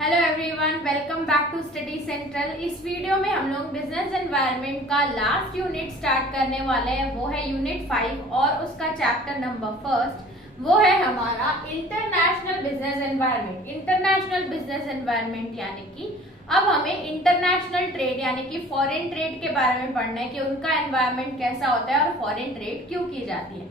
Hello everyone, welcome back to study central. इस video में हम लोग बिजनेस एनवायरनमेंट का लास्ट यूनिट स्टार्ट करने वाले हैं। वो है यूनिट 5 और उसका चैप्टर नंबर फर्स्ट वो है हमारा international business environment. International business environment यानी कि अब हमें इंटरनेशनल ट्रेड यानी कि फॉरेन ट्रेड के बारे में पढ़ना है कि उनका एनवायरनमेंट कैसा होता है और फॉरेन ट्रेड क्यों की जाती है।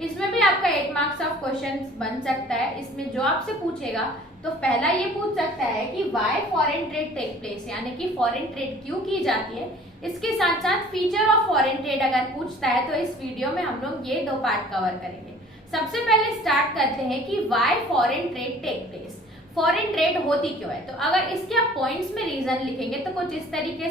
इसमें भी आपका 8 मार्क्स ऑफ क्वेश्चन बन सकता है। इसमें जो आपसे पूछेगा तो पहला ये पूछ सकता है कि why foreign trade take place, यानी कि फॉरेन ट्रेड क्यों की जाती है। इसके साथ साथ फीचर ऑफ फॉरेन ट्रेड अगर पूछता है तो इस वीडियो में हम लोग ये 2 पार्ट कवर करेंगे। सबसे पहले स्टार्ट करते हैं कि why foreign trade take place, foreign trade होती क्यों है। तो अगर इसके आप पॉइंट्स में रीजन लिखेंगे तो कुछ इस तरीके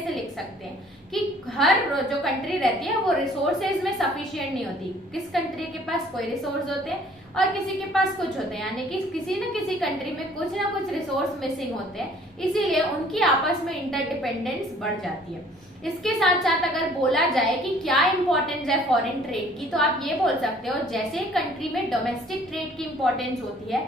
से लिख सकते हैं कि हर जो कंट्री रहती है वो रिसोर्सेज में सफिशिएंट नहीं होती। किस कंट्री के पास कोई रिसोर्स होते हैं और किसी के पास कुछ होते हैं, यानी कि किसी न किसी कंट्री में कुछ ना कुछ रिसोर्स मिसिंग होते हैं, इसीलिए उनकी आपस में इंटरडिपेंडेंस बढ़ जाती है। इसके साथ साथ अगर बोला जाए कि क्या इंपॉर्टेंस है फॉरेन ट्रेड की, तो आप ये बोल सकते हो जैसे एक कंट्री में डोमेस्टिक ट्रेड की इंपॉर्टेंस होती है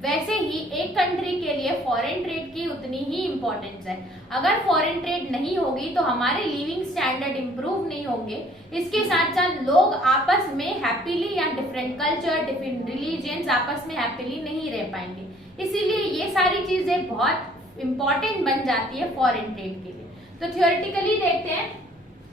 वैसे ही एक कंट्री के लिए फॉरेन ट्रेड की उतनी ही इंपॉर्टेंस है। अगर फॉरेन ट्रेड नहीं होगी तो हमारे लिविंग स्टैंडर्ड इंप्रूव नहीं होंगे। इसके साथ साथ लोग आपस में हैप्पीली या डिफरेंट कल्चर डिफरेंट रिलीजियंस आपस में हैप्पीली नहीं रह पाएंगे। इसीलिए ये सारी चीजें बहुत इंपॉर्टेंट बन जाती है फॉरेन ट्रेड के लिए। तो थियोरेटिकली देखते हैं,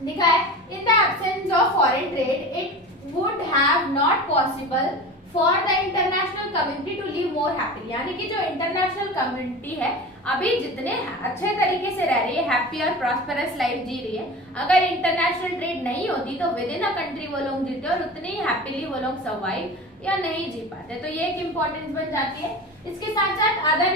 लिखा है in the absence of foreign trade it would have not possible for the international community to live more happily, यानी कि जो इंटरनेशनल कम्युनिटी है अभी जितने अच्छे तरीके से रह रही है, हैप्पी और प्रॉस्पेरस लाइफ जी रही है, अगर इंटरनेशनल ट्रेड नहीं होती तो विद इन अ कंट्री वो लोग जीते और उतने ही हैप्पीली वो लोग सर्वाइव या नहीं जी पाते। तो ये एक इम्पोर्टेंस बन जाती है। इसके साथ साथ अदर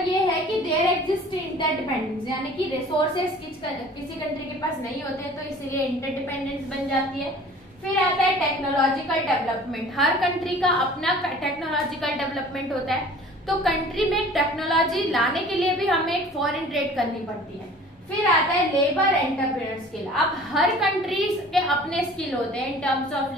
ये है कि देयर एग्जिस्ट इंटरडिपेंडेंस, यानी कि रिसोर्सेस किसी कंट्री के पास नहीं होते तो इसीलिए इंटरडिपेंडेंस बन जाती है। फिर आता है टेक्नोलॉजिकल डेवलपमेंट। हर कंट्री का अपना टेक्नोलॉजिकल डेवलपमेंट होता है, तो कंट्री में टेक्नोलॉजी लाने के लिए भी हमें एक फॉरेन ट्रेड करनी पड़ती है। फिर आता है लेबर एंटरप्रेन्योर स्किल। अब हर कंट्रीज के अपने स्किल होते हैं in terms of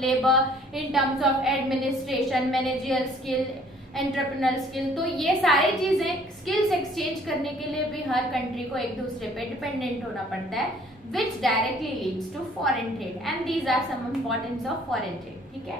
labour, in terms of administration, managerial skill, entrepreneur skill. तो ये सारी चीजें स्किल्स एक्सचेंज करने के लिए भी हर कंट्री को एक दूसरे पे डिपेंडेंट होना पड़ता है, which directly leads to foreign trade and these are some importance of foreign trade। ठीक है,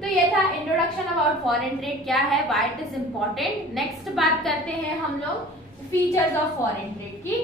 तो ये था इंट्रोडक्शन अबाउट फॉरेन ट्रेड क्या है, why it is important। Next बात करते हैं हम लोग फीचर्स ऑफ फॉरेन ट्रेड की।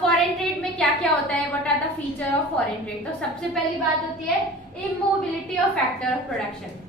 फॉरेन ट्रेड में क्या क्या होता है, what are the feature of foreign trade. तो सबसे पहली बात होती है immobility of factor of production.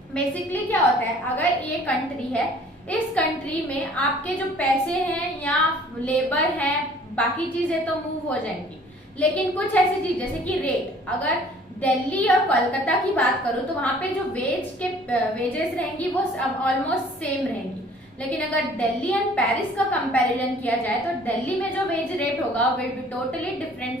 Basically क्या होता है, अगर ये कंट्री है, इस कंट्री में आपके जो पैसे हैं या लेबर है, बाकी चीजें तो मूव हो जाएंगी, लेकिन कुछ ऐसी चीज जैसे कि रेट, अगर दिल्ली और कोलकाता की बात करूं तो वहां पे जो वेजेस रहेंगी वो ऑलमोस्ट सेम रहेंगी। लेकिन अगर दिल्ली एंड पेरिस का कंपैरिजन किया जाए तो दिल्ली में जो वेज रेट होगा will be totally different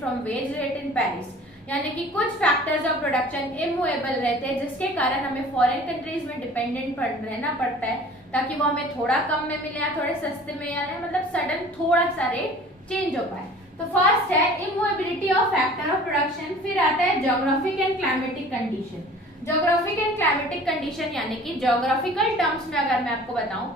from wage rate in Paris, यानी कि कुछ फैक्टर्स ऑफ प्रोडक्शन इमूवेबल रहते हैं जिसके कारण हमें फॉरेन कंट्रीज में डिपेंडेंट रहना पड़ता है ताकि वो हमें थोड़ा कम में मिले या थोड़े सस्ते में, या मतलब सडन थोड़ा सा रेट चेंज हो पाए। तो फर्स्ट है इमूवेबिलिटी ऑफ फैक्टर ऑफ प्रोडक्शन। फिर आता है geographic and climatic condition. Geographic and climatic condition यानी कि ज्योग्राफिकल टर्म्स में अगर मैं आपको बताऊं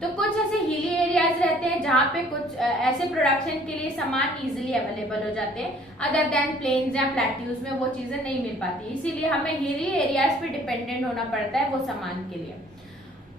तो कुछ ऐसे हिली एरियाज रहते हैं जहां पे कुछ ऐसे प्रोडक्शन के लिए सामान इजीली अवेलेबल हो जाते हैं, अदर देन प्लेन्स या प्लेट्यूज में वो चीजें नहीं मिल पाती, इसीलिए हमें हिली एरियाज पे डिपेंडेंट होना पड़ता है वो सामान के लिए।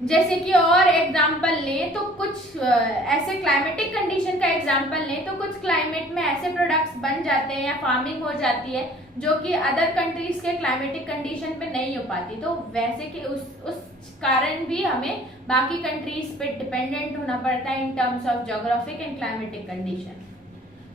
जैसे कि और एग्जांपल लें तो कुछ ऐसे क्लाइमेटिक कंडीशन का एग्जांपल लें तो कुछ क्लाइमेट में ऐसे प्रोडक्ट्स बन जाते हैं या फार्मिंग हो जाती है जो कि अदर कंट्रीज के क्लाइमेटिक कंडीशन पे नहीं हो पाती, तो वैसे कि उस कारण भी हमें बाकी कंट्रीज पे डिपेंडेंट होना पड़ता है in terms of geographic and climatic condition.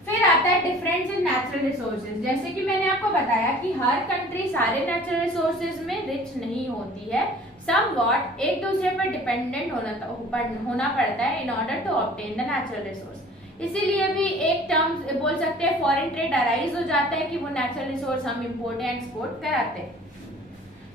फिर आता है डिफरेंस इन नेचुरल रिसोर्सेज। जैसे कि मैंने आपको बताया कि हर कंट्री सारे नेचुरल रिसोर्सेज में रिच नहीं होती है, समवॉट एक दूसरे पर डिपेंडेंट होना पड़ता है in order to obtain the natural resource. इसीलिए भी एक टर्म बोल सकते हैं फॉरेन ट्रेड अराइज हो जाता है कि वो नेचुरल रिसोर्स हम इंपोर्ट या एक्सपोर्ट कराते हैं।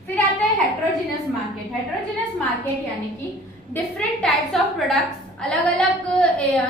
फिर आता है हेट्रोजीनियस मार्केट। हेट्रोजीनियस मार्केट यानी कि डिफरेंट टाइप्स ऑफ प्रोडक्ट्स अलग अलग,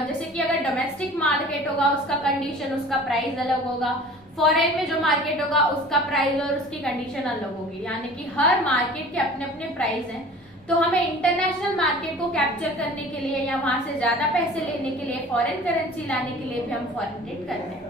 जैसे कि अगर डोमेस्टिक मार्केट होगा उसका कंडीशन उसका प्राइस अलग होगा, फॉरेन में जो मार्केट होगा उसका प्राइस और उसकी कंडीशन अलग होगी, यानी कि हर मार्केट के अपने अपने प्राइस हैं। तो हमें इंटरनेशनल मार्केट को कैप्चर करने के लिए या वहां से ज्यादा पैसे लेने के लिए, फॉरेन करेंसी लाने के लिए भी हम फॉरेन ट्रेड करते हैं।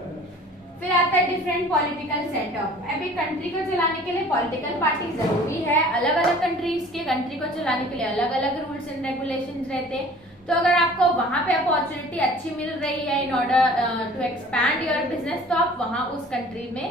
फिर आता है डिफरेंट पॉलिटिकल सेटअप। अब एक कंट्री को चलाने के लिए पॉलिटिकल पार्टी जरूरी है। अलग अलग कंट्रीज के कंट्री को चलाने के लिए अलग अलग रूल्स एंड रेगुलेशंस रहते हैं। तो अगर आपको वहां पे अपॉर्चुनिटी अच्छी मिल रही है in order to expand your business, तो आप वहां उस कंट्री में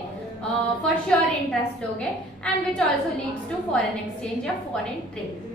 फॉर श्योर इंटरेस्ट लोगे, and which also leads to foreign exchange या फॉरेन ट्रेड।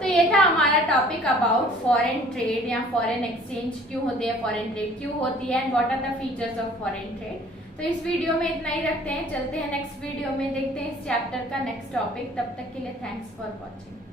तो ये था हमारा टॉपिक अबाउट फॉरेन ट्रेड या फॉरेन एक्सचेंज क्यों होती है, फॉरेन ट्रेड क्यों होती है, and what are the features of foreign trade. तो इस वीडियो में इतना ही रखते हैं, चलते हैं नेक्स्ट वीडियो में, देखते हैं इस चैप्टर का नेक्स्ट टॉपिक। तब तक के लिए थैंक्स फॉर वॉचिंग।